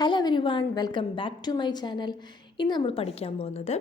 Hello everyone, welcome back to my channel. ഇന്ന് നമ്മൾ പഠിക്കാൻ പോകുന്നത്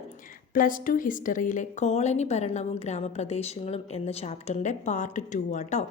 +2 ഹിസ്റ്ററിയിലെ കോളനി ഭരണവും ഗ്രാമപ്രദേശങ്ങളും എന്ന ചാപ്റ്ററിൻ്റെ പാർട്ട് 2 ആട്ടോ.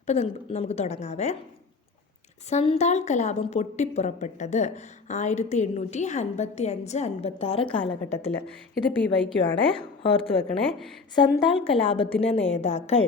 അപ്പോൾ നമുക്ക് തുടങ്ങാവേ. സന്താൾ കലാപം പൊട്ടിപ്പുറപ്പെട്ടത് 1855-56 കാലഘട്ടത്തിൽ. ഇത് PYQ ആണേ, ഓർത്ത് വെക്കണേ. സന്താൾ കലാപത്തിൻ്റെ നേതാക്കൾ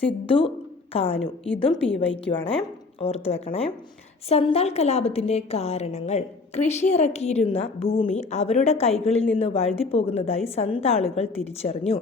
സിദ്ധു കാനു, ഇതും PYQ ആണേ, ഓർത്ത് വെക്കണേ. സന്താൾ കലാപത്തിൻ്റെ കാരണങ്ങൾ: കൃഷി ഇറക്കിയിരുന്ന ഭൂമി അവരുടെ കൈകളിൽ നിന്ന് വഴുതിപ്പോകുന്നതായി സന്താളുകൾ തിരിച്ചറിഞ്ഞു.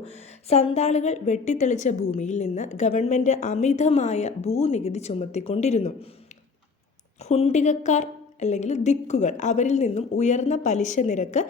സന്താളുകൾ വെട്ടിത്തെളിച്ച ഭൂമിയിൽ നിന്ന് ഗവൺമെൻറ് അമിതമായ ഭൂനികുതി ചുമത്തിക്കൊണ്ടിരുന്നു. ഹുണ്ടികക്കാർ അല്ലെങ്കിൽ ദിക്കുകൾ അവരിൽ നിന്നും ഉയർന്ന പലിശ നിരക്ക്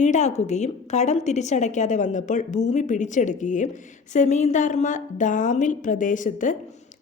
ഈടാക്കുകയും കടം തിരിച്ചടയ്ക്കാതെ വന്നപ്പോൾ ഭൂമി പിടിച്ചെടുക്കുകയും സെമീന്ദാർമാർ ദാമിൽ പ്രദേശത്ത്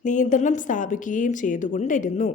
നിയന്ത്രണം സ്ഥാപിക്കുകയും ചെയ്തുകൊണ്ടിരുന്നു.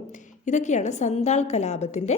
ഇതൊക്കെയാണ് സന്താൾ കലാപത്തിൻ്റെ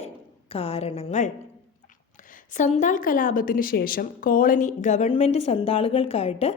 കാരണങ്ങൾ. സന്താൾ കലാപത്തിന് ശേഷം കോളനി ഗവൺമെൻറ് സന്താളുകൾക്കായിട്ട്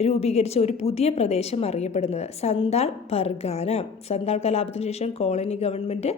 രൂപീകരിച്ച ഒരു പുതിയ പ്രദേശം അറിയപ്പെടുന്നത് സന്താൾ പർഗാന. സന്താൾ കലാപത്തിന് ശേഷം കോളനി ഗവൺമെൻറ്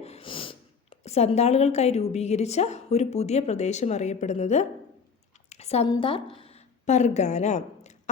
സന്താളുകൾക്കായി രൂപീകരിച്ച ഒരു പുതിയ പ്രദേശം അറിയപ്പെടുന്നത് സന്താൾ പർഗാന.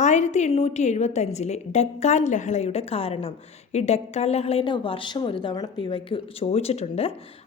1875 ഡെക്കാൻ ലഹളയുടെ കാരണം. ഈ ഡെക്കാൻ ലഹളയുടെ വർഷം ഒരു തവണ PYQ ചോദിച്ചിട്ടുണ്ട്,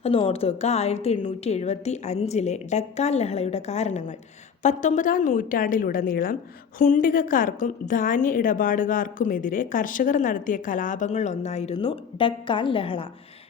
ഒന്ന് ഓർത്ത് വെക്കുക. 1875 ഡെക്കാൻ ലഹളയുടെ കാരണങ്ങൾ: 19-ാം നൂറ്റാണ്ടിലുടനീളം ഹുണ്ടികക്കാർക്കും ധാന്യ ഇടപാടുകാർക്കുമെതിരെ കർഷകർ നടത്തിയ കലാപങ്ങളിലൊന്നായിരുന്നു ഡെക്കാൻ ലഹള.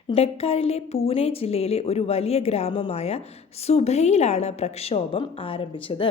ഡെക്കാനിലെ പൂനെ ജില്ലയിലെ ഒരു വലിയ ഗ്രാമമായ സുബയിലാണ് പ്രക്ഷോഭം ആരംഭിച്ചത്.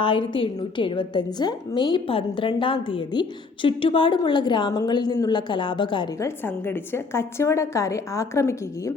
1875 മെയ് 12 ചുറ്റുപാടുമുള്ള ഗ്രാമങ്ങളിൽ നിന്നുള്ള കലാപകാരികൾ സംഘടിച്ച് കച്ചവടക്കാരെ ആക്രമിക്കുകയും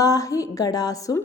ബാഹി ഗഡാസും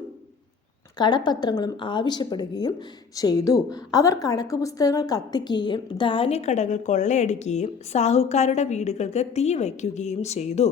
കടപ്പത്രങ്ങളും ആവശ്യപ്പെടുകയും ചെയ്തു. അവർ കണക്ക് പുസ്തകങ്ങൾ കത്തിക്കുകയും ധാന്യക്കടകൾ കൊള്ളയടിക്കുകയും സാഹുക്കാരുടെ വീടുകൾക്ക് തീ വയ്ക്കുകയും ചെയ്തു.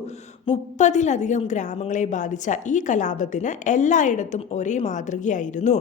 30-ലധികം ഗ്രാമങ്ങളെ ബാധിച്ച ഈ കലാപത്തിന് എല്ലായിടത്തും ഒരേ മാതൃകയായിരുന്നു.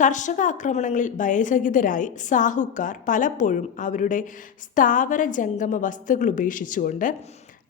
കർഷക ആക്രമണങ്ങളിൽ ഭയചകിതരായി സാഹുക്കാർ പലപ്പോഴും അവരുടെ സ്ഥാവര ജംഗമ വസ്തുക്കൾ ഉപേക്ഷിച്ചുകൊണ്ട്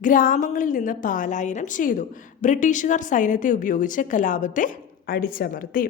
ഗ്രാമങ്ങളിൽ നിന്ന് പലായനം ചെയ്തു. ബ്രിട്ടീഷുകാർ സൈന്യത്തെ ഉപയോഗിച്ച് കലാപത്തെ അടിച്ചമർത്തി.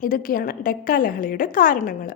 ഇതൊക്കെയാണ് ഡെക്കാൻ ലഹളയുടെ കാരണങ്ങൾ.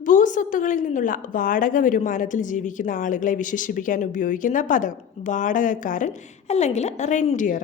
ഭൂസ്വത്തുകളിൽ നിന്നുള്ള വാടക വരുമാനത്തിൽ ജീവിക്കുന്ന ആളുകളെ വിശേഷിപ്പിക്കാൻ ഉപയോഗിക്കുന്ന പദം വാടകക്കാരൻ അല്ലെങ്കിൽ റെൻറ്റിയർ.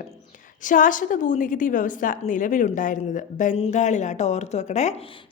ശാശ്വത ഭൂനികുതി വ്യവസ്ഥ നിലവിലുണ്ടായിരുന്നത് ബംഗാളിലാട്ടോ, ഓർത്തു വെക്കണേ.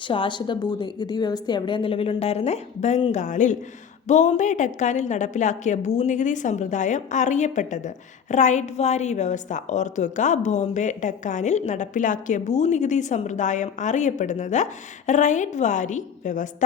ശാശ്വത ഭൂനികുതി വ്യവസ്ഥ എവിടെയാണ് നിലവിലുണ്ടായിരുന്നത്? ബംഗാളിൽ. ബോംബെ ഡെക്കാനിൽ നടപ്പിലാക്കിയ ഭൂനികുതി സമ്പ്രദായം അറിയപ്പെട്ടത് റൈറ്റ്വാരി വ്യവസ്ഥ. ഓർത്തു വെക്കുക, ബോംബെ ഡെക്കാനിൽ നടപ്പിലാക്കിയ ഭൂനികുതി സമ്പ്രദായം അറിയപ്പെടുന്നത് റൈറ്റ്വാരി വ്യവസ്ഥ.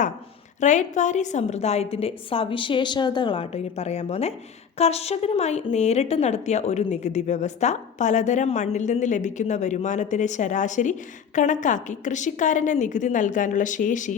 റൈറ്റ്വാരി സമ്പ്രദായത്തിൻ്റെ സവിശേഷതകളാട്ടോ ഇനി പറയാൻ പോകുന്നത്. കർഷകരുമായി നേരിട്ട് നടത്തിയ ഒരു നികുതി വ്യവസ്ഥ. പലതരം മണ്ണിൽ നിന്ന് ലഭിക്കുന്ന വരുമാനത്തിൻ്റെ ശരാശരി കണക്കാക്കി കൃഷിക്കാരൻ്റെ നികുതി നൽകാനുള്ള ശേഷി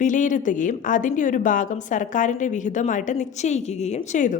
വിലയിരുത്തുകയും അതിൻ്റെ ഒരു ഭാഗം സർക്കാരിൻ്റെ വിഹിതമായിട്ട് നിശ്ചയിക്കുകയും ചെയ്തു.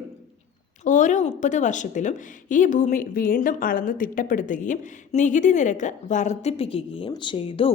ഓരോ 30 വർഷത്തിലും ഈ ഭൂമി വീണ്ടും അളന്ന് തിട്ടപ്പെടുത്തുകയും നികുതി നിരക്ക് വർദ്ധിപ്പിക്കുകയും ചെയ്തു.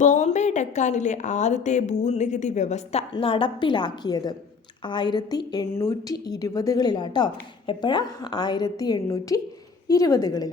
ബോംബെ ഡെക്കാനിലെ ആദ്യത്തെ ഭൂനികുതി വ്യവസ്ഥ നടപ്പിലാക്കിയത് 1820-കളിലാട്ടോ. എപ്പോഴാണ്? 1820-കളിൽ.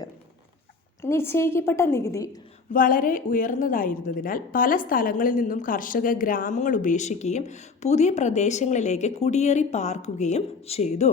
നിശ്ചയിക്കപ്പെട്ട നികുതി വളരെ ഉയർന്നതായിരുന്നതിനാൽ പല സ്ഥലങ്ങളിൽ നിന്നും കർഷകർ ഗ്രാമങ്ങൾ ഉപേക്ഷിക്കുകയും പുതിയ പ്രദേശങ്ങളിലേക്ക് കുടിയേറി പാർക്കുകയും ചെയ്തു.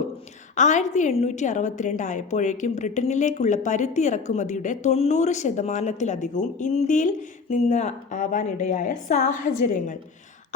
1862 ആയപ്പോഴേക്കും ബ്രിട്ടനിലേക്കുള്ള പരുത്തി ഇറക്കുമതിയുടെ 90% ഇന്ത്യയിൽ നിന്ന് ആവാനിടയായ സാഹചര്യങ്ങൾ.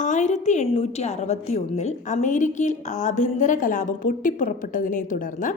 1861 അമേരിക്കയിൽ ആഭ്യന്തര കലാപം പൊട്ടിപ്പുറപ്പെട്ടതിനെ തുടർന്ന്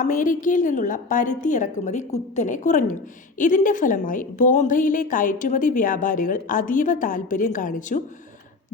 അമേരിക്കയിൽ നിന്നുള്ള പരുത്തി ഇറക്കുമതി കുത്തനെ കുറഞ്ഞു. ഇതിൻ്റെ ഫലമായി ബോംബെയിലെ കയറ്റുമതി വ്യാപാരികൾ അതീവ താൽപ്പര്യം കാണിച്ചു.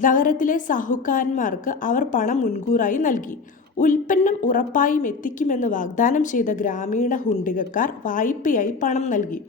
നഗരത്തിലെ സാഹുക്കാരന്മാർക്ക് അവർ പണം മുൻകൂറായി നൽകി. ഉൽപ്പന്നം ഉറപ്പായും എത്തിക്കുമെന്ന് വാഗ്ദാനം ചെയ്ത ഗ്രാമീണ ഹുണ്ടികക്കാർ വായ്പയായി പണം നൽകി.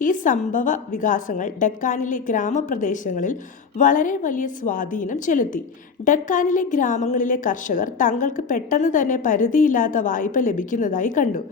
ഈ സംഭവ വികാസങ്ങൾ ഡെക്കാനിലെ ഗ്രാമപ്രദേശങ്ങളിൽ വളരെ വലിയ സ്വാധീനം ചെലുത്തി. ഡെക്കാനിലെ ഗ്രാമങ്ങളിലെ കർഷകർ തങ്ങൾക്ക് പെട്ടെന്ന് തന്നെ പരിധിയില്ലാത്ത വായ്പ ലഭിക്കുന്നതായി കണ്ടു.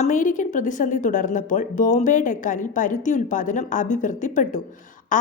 അമേരിക്കൻ പ്രതിസന്ധി തുടർന്നപ്പോൾ ബോംബെ ഡെക്കാനിൽ പരുത്തി ഉൽപ്പാദനം അഭിവൃദ്ധിപ്പെട്ടു.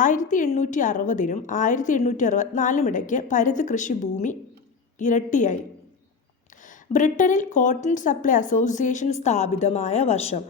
1860-നും 1864-നും ഇടയ്ക്ക് പരുത്തി കൃഷി ഭൂമി ഇരട്ടിയായി. ബ്രിട്ടനിൽ കോട്ടൺ സപ്ലൈ അസോസിയേഷൻ സ്ഥാപിതമായ വർഷം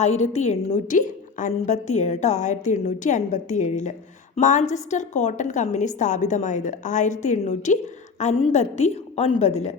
1865. കേട്ടോ, 1857. മാഞ്ചസ്റ്റർ കോട്ടൺ കമ്പനി സ്ഥാപിതമായത് 1859.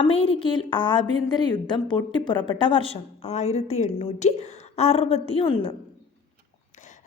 അമേരിക്കയിൽ ആഭ്യന്തര യുദ്ധം പൊട്ടിപ്പുറപ്പെട്ട വർഷം 1861.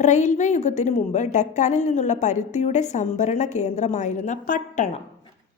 റെയിൽവേ യുഗത്തിനു മുമ്പ് ഡക്കാനിൽ നിന്നുള്ള പരുത്തിയുടെ സംഭരണ കേന്ദ്രമായിരുന്ന പട്ടണം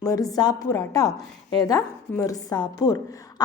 മിർസാപൂർ ആട്ടോ. ഏതാ? മിർസാപൂർ.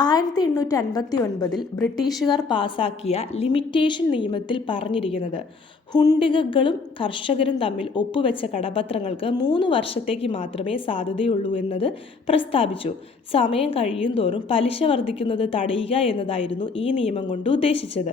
1859 ബ്രിട്ടീഷുകാർ പാസാക്കിയ ലിമിറ്റേഷൻ നിയമത്തിൽ പറഞ്ഞിരിക്കുന്നത് ഹുണ്ടികകളും കർഷകരും തമ്മിൽ ഒപ്പുവെച്ച കടപത്രങ്ങൾക്ക് 3 വർഷത്തേക്ക് മാത്രമേ സാധ്യതയുള്ളൂ എന്നത് പ്രസ്താവിച്ചു. സമയം കഴിയും തോറും പലിശ വർദ്ധിക്കുന്നത് തടയുക എന്നതായിരുന്നു ഈ നിയമം കൊണ്ട് ഉദ്ദേശിച്ചത്.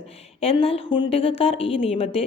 എന്നാൽ ഹുണ്ടികക്കാർ ഈ നിയമത്തെ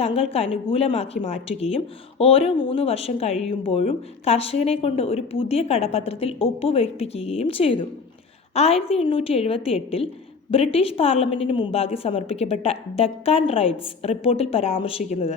തങ്ങൾക്ക് അനുകൂലമാക്കി മാറ്റുകയും ഓരോ 3 വർഷം കഴിയുമ്പോഴും കർഷകനെ കൊണ്ട് ഒരു പുതിയ കടപത്രത്തിൽ ഒപ്പുവയ്പ്പിക്കുകയും ചെയ്തു. 1878 ബ്രിട്ടീഷ് പാർലമെന്റിന് മുമ്പാകെ സമർപ്പിക്കപ്പെട്ട ഡക്കാൻ റൈറ്റ്സ് റിപ്പോർട്ടിൽ പരാമർശിക്കുന്നത്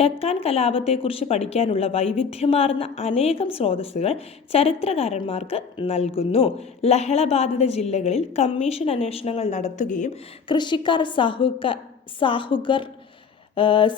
ഡക്കാൻ കലാപത്തെക്കുറിച്ച് പഠിക്കാനുള്ള വൈവിധ്യമാർന്ന അനേകം സ്രോതസ്സുകൾ ചരിത്രകാരന്മാർക്ക് നൽകുന്നു. ലഹളബാധിത ജില്ലകളിൽ കമ്മീഷൻ അന്വേഷണങ്ങൾ നടത്തുകയും കൃഷിക്കാർ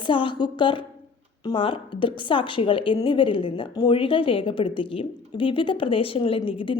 സാഹുക്കർമാർ ദൃക്സാക്ഷികൾ എന്നിവരിൽ നിന്ന് മൊഴികൾ രേഖപ്പെടുത്തുകയും വിവിധ പ്രദേശങ്ങളിലെ നികുതി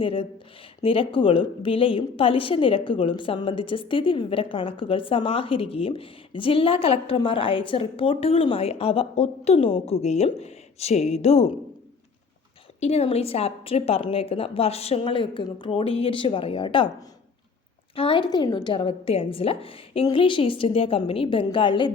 നിരക്കുകളും വിലയും പലിശ നിരക്കുകളും സംബന്ധിച്ച സ്ഥിതി വിവര കണക്കുകൾ സമാഹരിക്കുകയും ജില്ലാ കളക്ടർമാർ അയച്ച റിപ്പോർട്ടുകളുമായി അവ ഒത്തുനോക്കുകയും ചെയ്തു. ഇനി നമ്മൾ ഈ ചാപ്റ്ററിൽ പറഞ്ഞേക്കുന്ന വർഷങ്ങളെയൊക്കെ ഒന്ന് ക്രോഡീകരിച്ച് പറയാം കേട്ടോ. 1865 ഇംഗ്ലീഷ് ഈസ്റ്റ് ഇന്ത്യ കമ്പനി ബംഗാളിലെ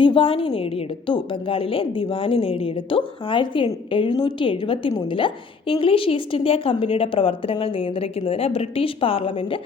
ദിവാനി നേടിയെടുത്തു. 1773 ഇംഗ്ലീഷ് ഈസ്റ്റ് ഇന്ത്യ കമ്പനിയുടെ പ്രവർത്തനങ്ങൾ നിയന്ത്രിക്കുന്നതിന് ബ്രിട്ടീഷ് പാർലമെന്റ്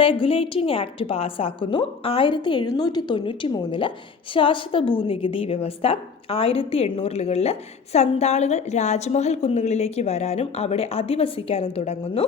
റെഗുലേറ്റിംഗ് ആക്ട് പാസ്സാക്കുന്നു. 1793 ശാശ്വത ഭൂനികുതി വ്യവസ്ഥ. 1800-കളിൽ സന്താളുകൾ രാജ്മഹൽ കുന്നുകളിലേക്ക് വരാനും അവിടെ അധിവസിക്കാനും തുടങ്ങുന്നു.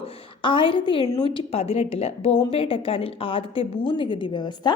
1818 ബോംബെ ഡക്കാനിൽ ആദ്യത്തെ ഭൂനികുതി വ്യവസ്ഥ.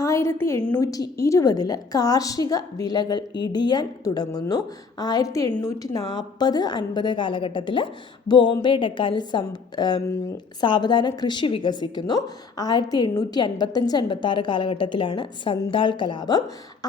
1820 കാർഷിക വിലകൾ ഇടിയാൻ തുടങ്ങുന്നു. 1840-50 കാലഘട്ടത്തിൽ ബോംബെ ഡക്കാനിൽ സാവധാന കൃഷി വികസിക്കുന്നു. 1855-56 കാലഘട്ടത്തിലാണ് സന്താൾ കലാപം.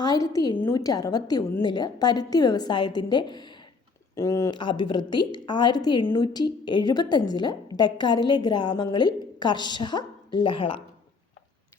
1861 പരുത്തി വ്യവസായത്തിൻ്റെ അഭിവൃദ്ധി. 1875 ഡക്കാനിലെ ഗ്രാമങ്ങളിൽ കർഷക ലഹള.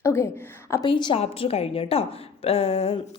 ഓക്കെ, അപ്പോൾ ഈ ചാപ്റ്റർ കഴിഞ്ഞു കേട്ടോ.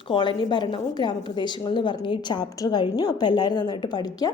കോളനി ഭരണവും ഗ്രാമപ്രദേശങ്ങളെന്ന് പറഞ്ഞ ഈ ചാപ്റ്റർ കഴിഞ്ഞു. അപ്പോൾ എല്ലാവരും നന്നായിട്ട് പഠിക്കുക.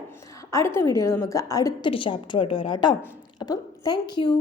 അടുത്ത വീഡിയോയിൽ നമുക്ക് അടുത്തൊരു ചാപ്റ്ററുമായിട്ട് വരാം കേട്ടോ. അപ്പം താങ്ക് യു.